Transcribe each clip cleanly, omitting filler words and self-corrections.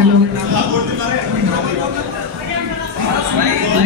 Hello,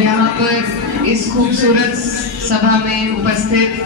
यहाँ पर इस खूबसूरत सभा में उपस्थित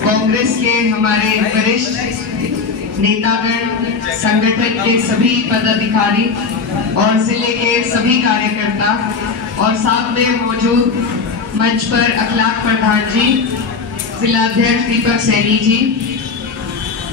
कांग्रेस के हमारे वरिष्ठ नेतागण, संगठन के सभी पदाधिकारी और जिले के सभी कार्यकर्ता और साथ में मौजूद मंच पर अखलाक प्रधान जी, जिलाध्यक्ष दीपक सैनी जी,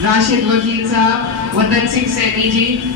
राशिद वकील साहब, वतन सिंह सैनी जी,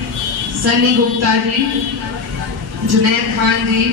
सनी गुप्ता जी, जुनैद खान जी,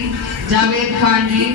जावेद खान जी,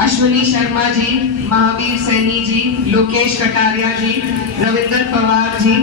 अश्विनी शर्मा जी, महावीर सैनी जी, लोकेश कटारिया जी, रविंद्र पवार जी,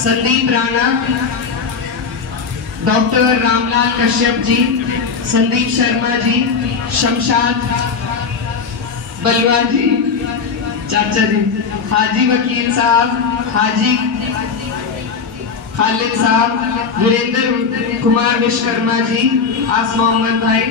संदीप राणा, डॉक्टर रामलाल कश्यप जी, संदीप शर्मा जी, शमशाद बलवा जी, चाचा जी, हाजी वकील साहब, हाजी खालिद साहब, वीरेंद्र कुमार विश्वकर्मा जी, आस मोहम्मद भाई,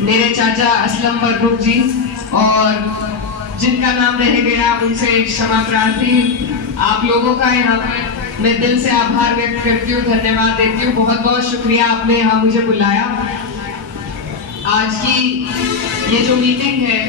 मेरे चाचा असलम वर्रुख जी, और जिनका नाम रह गया उनसे क्षमा प्रार्थी। आप लोगों का यहाँ पर मैं दिल से आभार व्यक्त करती हूँ, धन्यवाद देती हूँ। बहुत बहुत शुक्रिया, आपने यहाँ मुझे बुलाया। आज की ये जो मीटिंग है,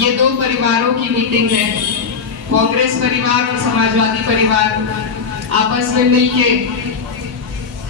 ये दो परिवारों की मीटिंग है। कांग्रेस परिवार और समाजवादी परिवार आपस में मिलके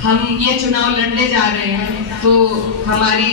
हम ये चुनाव लड़ने जा रहे हैं। तो हमारी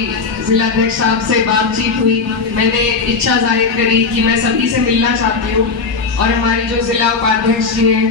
जिलाध्यक्ष साहब से बातचीत हुई, मैंने इच्छा जाहिर करी कि मैं सभी से मिलना चाहती हूँ, और हमारी जो जिला उपाध्यक्ष जी हैं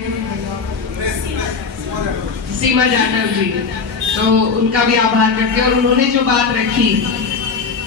सीमा जाटव जी, तो उनका भी आभार करती हूँ। और उन्होंने जो बात रखी,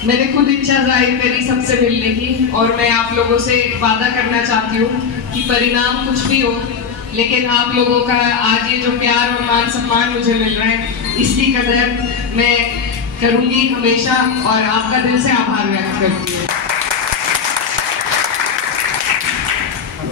मैंने खुद इच्छा जाहिर करी सबसे मिलने की, और मैं आप लोगों से वादा करना चाहती हूँ कि परिणाम कुछ भी हो, लेकिन आप लोगों का आज ये जो प्यार और मान सम्मान मुझे मिल रहा है, इसकी कदर मैं करूंगी हमेशा, और आपका दिल से आभार व्यक्त करती हूँ।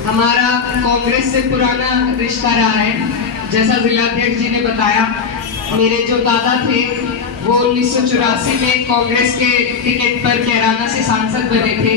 हमारा कांग्रेस से पुराना रिश्ता रहा है। जैसा जिलाध्यक्ष जी ने बताया, मेरे जो दादा थे वो 1984 में कांग्रेस के टिकट पर कैराना से सांसद बने थे।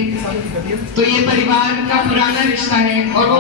तो ये परिवार का पुराना रिश्ता है, और वो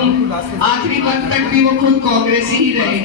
आखिरी वक्त तक भी वो खुद कांग्रेस ही रहे।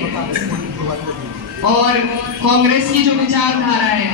और कांग्रेस की जो विचारधारा है,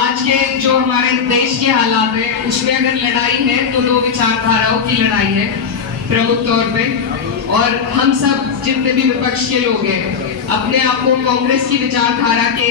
आज के जो हमारे देश के हालात है, उसमें अगर लड़ाई है तो दो विचारधाराओं की लड़ाई है प्रमुख तौर पे। और हम सब जितने भी विपक्ष के लोग हैं, अपने आप को कांग्रेस की विचारधारा के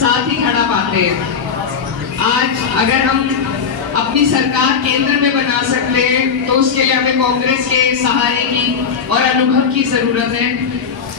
साथ ही खड़ा पाते हैं। आज अगर हम अपनी सरकार केंद्र में बना सकते हैं, तो उसके लिए हमें कांग्रेस के सहारे की और अनुभव की जरूरत है।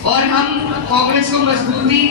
और हम कांग्रेस को मजबूती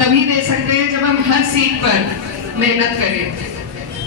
तभी दे सकते हैं जब हम हर सीट पर मेहनत करें।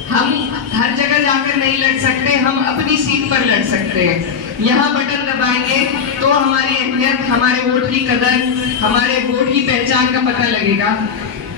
हम हर जगह जाकर नहीं लड़ सकते, हम अपनी सीट पर लड़ सकते हैं। यहाँ बटन दबाएंगे तो हमारी अहमियत, हमारे वोट की कदर, हमारे वोट की पहचान का पता लगेगा।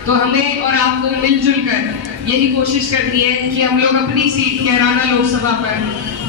तो हमें और आपको मिलजुल कर यही कोशिश करनी है कि हम लोग अपनी सीट कैराना लोकसभा पर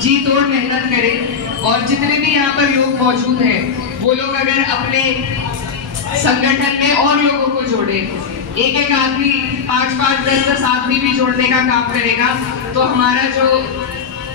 जी तोड़ मेहनत करें। और जितने भी यहाँ पर लोग मौजूद हैं, वो लोग अगर अपने संगठन में और लोगों को जोड़े, एक एक आदमी 5-5, 10-10 आदमी भी जोड़ने का काम करेगा, तो हमारा जो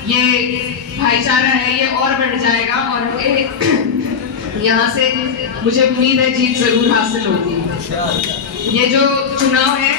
ये भाईचारा है ये और बढ़ जाएगा, और यहाँ से मुझे उम्मीद है जीत जरूर हासिल होगी। ये जो चुनाव है,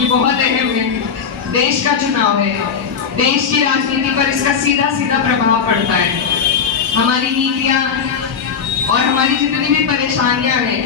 ये बहुत अहम है। देश का चुनाव है, देश की राजनीति पर इसका सीधा सीधा प्रभाव पड़ता है। हमारी नीतियाँ और हमारी जितनी भी परेशानियां हैं,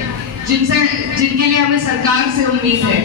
जिनके लिए हमें सरकार से उम्मीद है,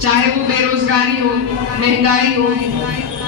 चाहे वो बेरोजगारी हो, महंगाई हो,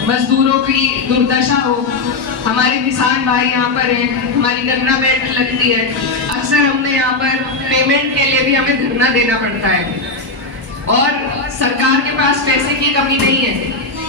मजदूरों की दुर्दशा हो, हमारे किसान भाई यहाँ पर हैं, हमारी गन्ना बैठ लगती है, अक्सर हमने यहाँ पर पेमेंट के लिए भी हमें धरना देना पड़ता है। और सरकार के पास पैसे की कमी नहीं है,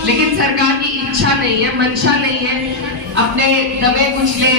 लेकिन सरकार की इच्छा नहीं है, मंशा नहीं है अपने दबे कुचले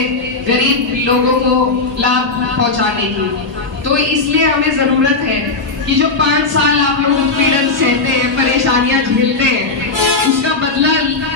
गरीब लोगों को लाभ पहुंचाने की। तो इसलिए हमें जरूरत है कि जो 5 साल आप लोग उत्पीड़न सहते हैं, परेशानियां झेलते हैं, उसका बदला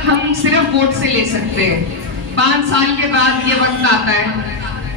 हम सिर्फ वोट से ले सकते हैं। 5 साल के बाद ये वक्त आता है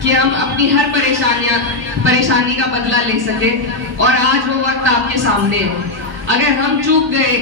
कि हम अपनी हर परेशानी का बदला ले सके, और आज वो वक्त आपके सामने है। अगर हम चूक गए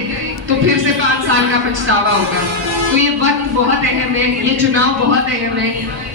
तो फिर से 5 साल का पछतावा होगा। तो ये वक्त बहुत अहम है, ये चुनाव बहुत अहम है,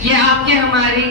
ये आपके हमारे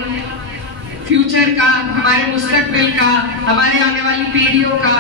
फ्यूचर का, हमारे मुस्तकबिल का, हमारे आने वाली पीढ़ियों का,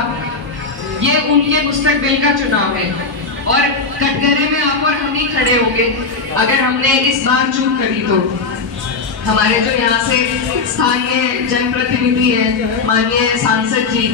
ये उनके मुस्तकबिल का चुनाव है। और कटघरे में आप और हम ही खड़े होंगे अगर हमने इस बार चूक करी तो। हमारे जो यहाँ से स्थानीय जनप्रतिनिधि है, माननीय सांसद जी,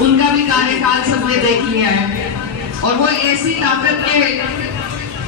उनका भी कार्यकाल सबने देख लिया है और वो ऐसी ताकत के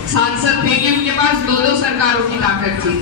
सांसद थे कि उनके पास 2-2 सरकारों की ताकत थी,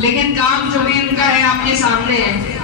लेकिन काम जो भी उनका है आपके सामने है।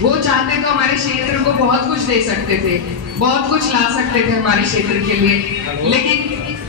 वो चाहते तो हमारे क्षेत्र को बहुत कुछ दे सकते थे, बहुत कुछ ला सकते थे हमारे क्षेत्र के लिए, लेकिन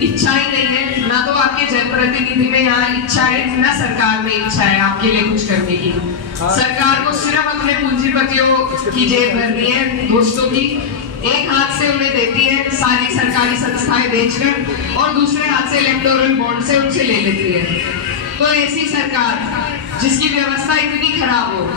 इच्छा ही नहीं है। ना तो आपके जनप्रतिनिधि में यहाँ इच्छा है, ना सरकार में इच्छा है आपके लिए कुछ करने की। सरकार को सिर्फ अपने पूंजीपतियों की जेब भरनी है, दोस्तों की। एक हाथ से उन्हें देती है सारी सरकारी संस्थाएं बेचकर और दूसरे हाथ से इलेक्टोरल बॉन्ड से उनसे ले लेती है। तो ऐसी सरकार जिसकी व्यवस्था इतनी खराब हो,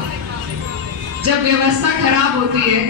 जब व्यवस्था खराब होती है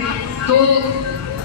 तो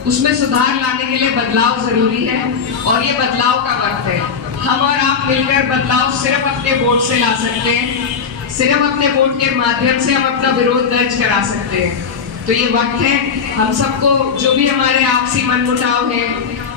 उसमें सुधार लाने के लिए बदलाव जरूरी है और ये बदलाव का वक्त है। हम और आप मिलकर बदलाव सिर्फ अपने वोट से ला सकते हैं, सिर्फ अपने वोट के माध्यम से हम अपना विरोध दर्ज करा सकते हैं। तो ये वक्त है हम सबको, जो भी हमारे आपसी मनमुटाव है,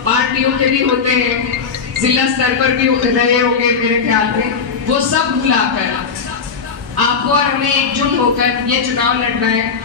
पार्टियों के भी होते हैं, जिला स्तर पर भी रहे होंगे मेरे ख्याल में, वो सब भुलाकर आपको और हमें एकजुट होकर ये चुनाव लड़ना है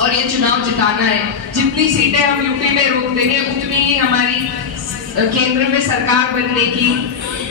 और ये चुनाव जिताना है। जितनी सीटें हम यूपी में रोक देंगे उतनी ही हमारी केंद्र में सरकार बनने की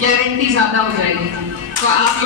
गारंटी ज्यादा हो जाएगी। तो आप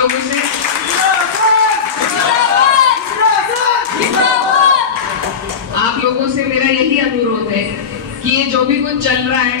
लोगों से मेरा यही अनुरोध है कि ये जो भी कुछ चल रहा है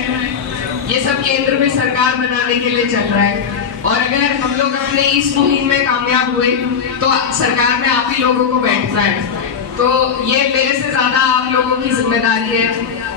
ये सब केंद्र में सरकार बनाने के लिए चल रहा है और अगर हम लोग अपने इस मुहिम में कामयाब हुए तो सरकार में आप ही लोगों को बैठना है। तो ये मेरे से ज्यादा आप लोगों की जिम्मेदारी है।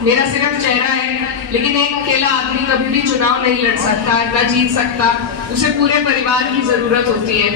मेरा सिर्फ चेहरा है, लेकिन एक अकेला आदमी कभी भी चुनाव नहीं लड़ सकता, ना जीत सकता। उसे पूरे परिवार की जरूरत होती है।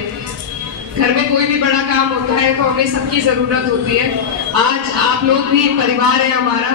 घर में कोई भी बड़ा काम होता है तो हमें सबकी जरूरत होती है। आज आप लोग भी परिवार है हमारा,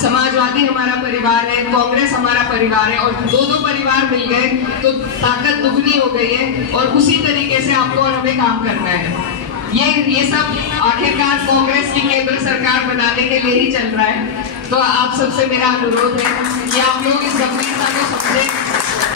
समाजवादी हमारा परिवार है, कांग्रेस हमारा परिवार है और 2-2 परिवार मिल गए तो ताकत दुगनी हो गई है और उसी तरीके से आपको और हमें काम करना है। ये सब आखिरकार कांग्रेस की केंद्र सरकार बनाने के लिए ही चल रहा है। तो आप सबसे मेरा अनुरोध है कि आप लोग इस गंभीरता को समझें,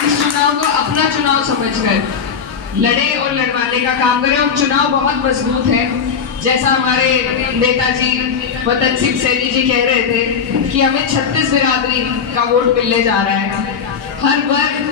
इस चुनाव को अपना चुनाव समझकर लड़े और लड़वाने का काम करें। और चुनाव बहुत मजबूत है, जैसा हमारे नेताजी वतन सिंह सैनी जी कह रहे थे कि हमें 36 बिरादरी का वोट मिलने जा रहा है। हर वर्ग,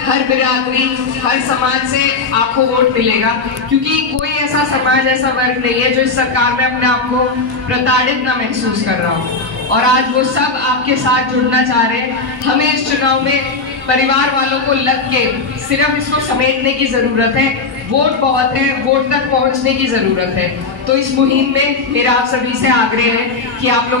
हर बिरादरी, हर समाज से आपको वोट मिलेगा, क्योंकि कोई ऐसा समाज, ऐसा वर्ग नहीं है जो इस सरकार में अपने आप को प्रताड़ित ना महसूस कर रहा हो। और आज वो सब आपके साथ जुड़ना चाह रहे हैं। हमें इस चुनाव में परिवार वालों को लग के सिर्फ इसको समेटने की जरूरत है। वोट बहुत है, वोट तक पहुंचने की जरूरत है। तो इस मुहिम में मेरा आप सभी से आग्रह है कि आप लोग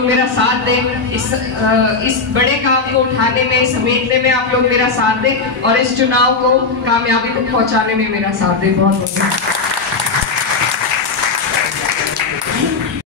मेरा साथ दें, इस बड़े काम को उठाने में, समेटने में आप लोग मेरा साथ दें और इस चुनाव को कामयाबी तक पहुंचाने में मेरा साथ दें। बहुत बहुत